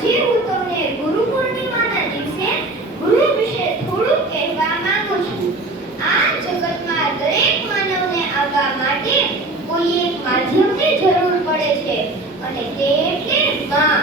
આજે હું તમને ગુરુ પૂર્ણિમાના દિવસે ગુરુ વિશે થોડું કહેવા માંગુ છું. આ જગતમાં દરેક માનવને આવવા માટે કોઈ એક માધ્યમની જરૂર પડે છે અને તે એટલે માં.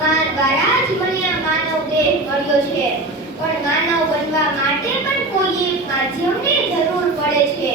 માં દ્વારા જ મને આ માનવ દેહ મળ્યો છે. પણ માનવ બનવા માટે પણ કોઈ એક માધ્યમની જરૂર પડે છે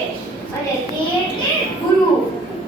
અને તે એટલે ગુરુ.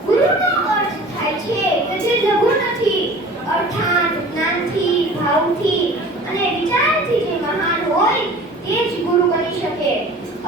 ગુરુનો અર્થ થાય છે કે જે લઘુ નથી, અર્થાત જ્ઞાનથી, ભાવથી અને વિચારથી જે મહાન હોય તે જ ગુરુ બની શકે.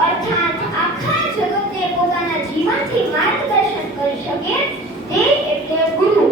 અર્થાત આખા જગતને પોતાના જીવનથી માર્ગદર્શન કરી શકે તે એટલે ગુરુ.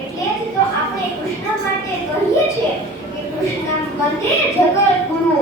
એટલે જ તો આપણે કૃષ્ણ માટે કહીએ છીએ કે કૃષ્ણ વંદે જગત ગુરુ,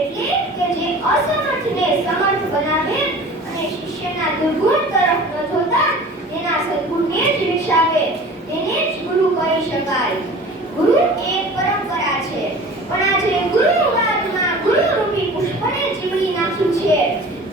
એટલે કે જે અસમર્થને સમર્થ બનાવે અને શિષ્યના દુર્ગુણ તરફ ન જોતા તેના સદ્ગુણને જ વિકસાવે તેને જ ગુરુ કહી શકાય. ગુરુ એક પરંપરા છે, પણ આજે ગુરુવાદમાં ગુરુરૂપી પુષ્પને જીવડી નાખ્યું છે.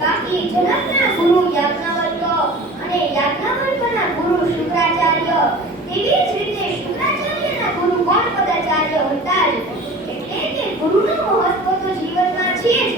બાકી જનકના ગુરુ યાજ્ઞવલ્ક અને યાજ્ઞવલ્કના ગુરુ શુક્રાચાર્ય, તેવી જ રીતે શુક્રાચાર્યના ગુરુ ગૌણપદાચાર્ય હતા જ. એટલે કે ગુરુનું મહત્વ તો જીવનમાં છે જ,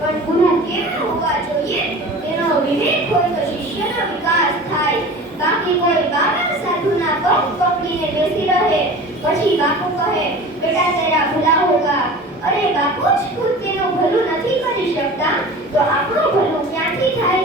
પણ ગુરુ કેવા હોવા જોઈએ તેનો વિવેક હોય તો શિષ્યનો વિકાસ થાય. બાકી કોઈ બાબા સાધુના પગ પકડીને બેસી રહે, પછી બાપુ કહે બેટા તેરા ભલા હોગા. અરે બાપુ જ ખુદ તેનું ભલું નથી કરી શકતા તો આપણું ભલું ક્યાંથી થાય?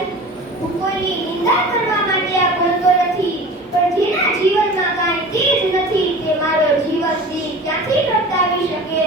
હું કોઈની નિંદા કરવા માટે આ બોલતો નથી, પણ જેના જીવનમાં કાંઈ તેજ નથી તે મારો જીવનથી ક્યાંથી પ્રગટાવી શકે?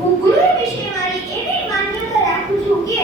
હું ગુરુ વિશે મારી એવી માન્યતા રાખું છું કે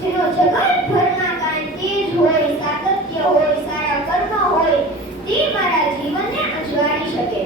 જેનો જગતભરમાં કાંઈ તેજ હોય, સાતત્ય હોય, સારા કર્મ હોય તે મારા જીવનને અજવાળી શકે.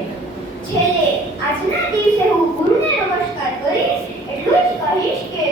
છેલ્લે આજના દિવસે હું ગુરુને નમસ્કાર કરીશ, એટલું જ કહીશ કે